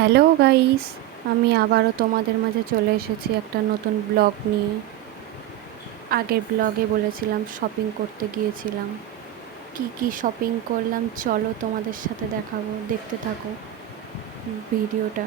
Hello guys, আমি আবারও তোমাদের মাঝে চলে এসেছি একটা নতুন ব্লগ নিয়ে। আগের ব্লগে বলেছিলাম শপিং করতে গিয়েছিলাম। কি শপিং করলাম চলো তোমাদের সাথে দেখাবো, দেখতে থাকো ভিডিওটা।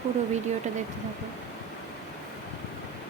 পুরো ভিডিওটা দেখতে থাকো।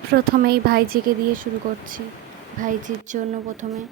প্রথমেই ভাইজিকে দিয়ে শুরু করছি। ভাইজির জন্য প্রথমে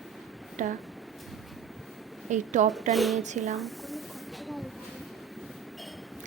এই টপটা নিয়েছিলাম,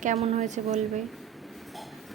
কেমন হয়েছে বলবে।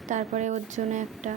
তারপরে ওর জন্য একটা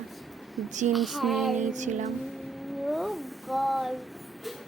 জিন্স নিয়ে নিয়েছিলাম,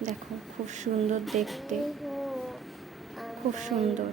দেখো খুব সুন্দর দেখতে, খুব সুন্দর।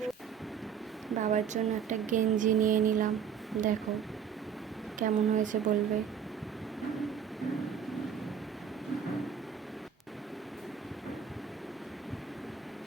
বাবার জন্য একটা গেঞ্জি নিয়ে নিলাম, দেখো কেমন হয়েছে বলবে।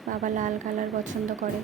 বাবা লাল কালার পছন্দ করে।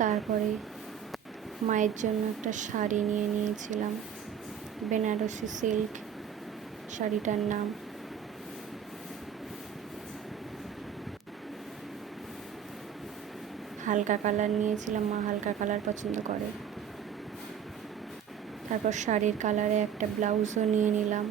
তারপরে মায়ের জন্য একটা শাড়ি নিয়ে নিয়েছিলাম, বেনারসি সিল্ক শাড়িটার নাম। হালকা কালার নিয়েছিলাম, মা হালকা কালার পছন্দ করে। তারপর শাড়ির কালারে একটা ব্লাউজও নিয়ে নিলাম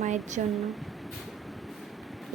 মায়ের জন্য।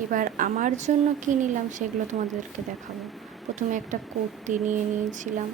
এবার আমার জন্য কী নিলাম সেগুলো তোমাদেরকে দেখাবো। প্রথমে একটা কুর্তি নিয়ে নিয়েছিলাম,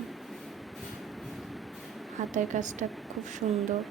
হাতের কাজটা খুব সুন্দর।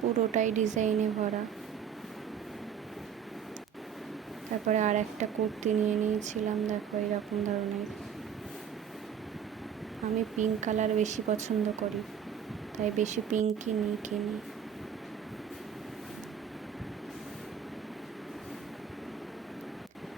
পুরোটাই ডিজাইনে ভরা। তারপরে আর একটা কুর্তি নিয়ে নিয়েছিলাম, দেখো এরকম ধরনের। আমি পিঙ্ক কালার বেশি পছন্দ করি, তাই বেশি পিঙ্কই কিনি।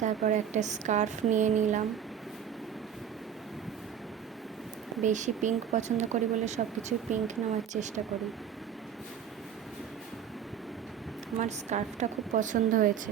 তারপরে একটা স্কার্ফ নিয়ে নিলাম, বেশি পিঙ্ক পছন্দ করি বলে সব কিছু পিঙ্ক নেওয়ার চেষ্টা করি। আমার স্কার্ফটা খুব পছন্দ হয়েছে।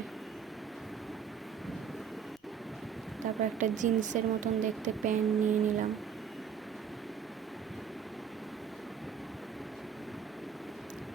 তারপর একটা জিন্সের মতন দেখতে প্যান্ট নিয়ে নিলাম।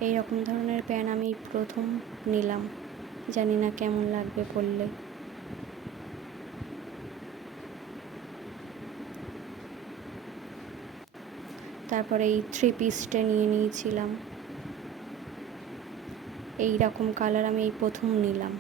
এই রকম ধরনের প্যান্ট আমি প্রথম নিলাম, জানি না কেমন লাগবে পরলে। তারপরে এই 3 পিসটা নিয়ে নিয়েছিলাম, এই রকম কালার আমি এই প্রথম নিলাম।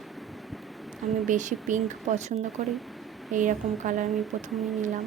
আমি বেশি পিঙ্ক পছন্দ করি, এই রকম কালার আমি প্রথমেই নিলাম,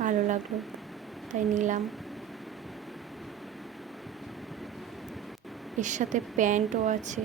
ভালো লাগলো তাই নিলাম। এর সাথে প্যান্টও আছে,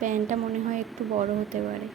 প্যান্টটা মনে হয় একটু বড় হতে পারে।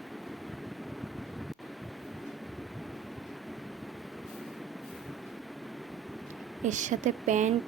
এর সাথে প্যান্ট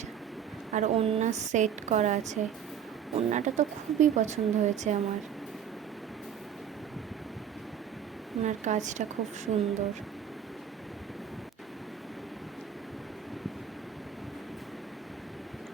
আর ওড়না সেট করা আছে। ওড়নাটা তো খুবই পছন্দ হয়েছে আমার, ওনার কাজটা খুব সুন্দর।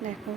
দেখো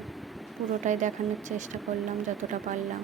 পুরোটাই দেখানোর চেষ্টা করলাম যতটা পারলাম।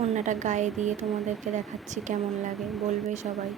ওড়নাটা গায়ে দিয়ে তোমাদেরকে দেখাচ্ছি কেমন লাগে, বলবে সবাই।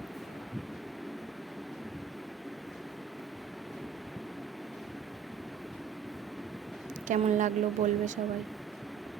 কেমন লাগলো বলবে সবাই।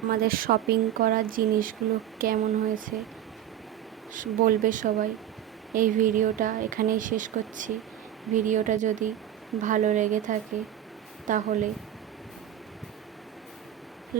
আমাদের শপিং করার জিনিসগুলো কেমন হয়েছে বলবে সবাই। এই ভিডিওটা এখানেই শেষ করছি। ভিডিওটা যদি ভালো লেগে থাকে তাহলে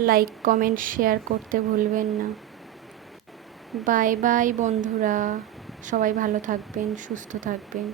লাইক কমেন্ট শেয়ার করতে ভুলবেন না। বাই বাই বন্ধুরা, সবাই ভালো থাকবেন, সুস্থ থাকবেন।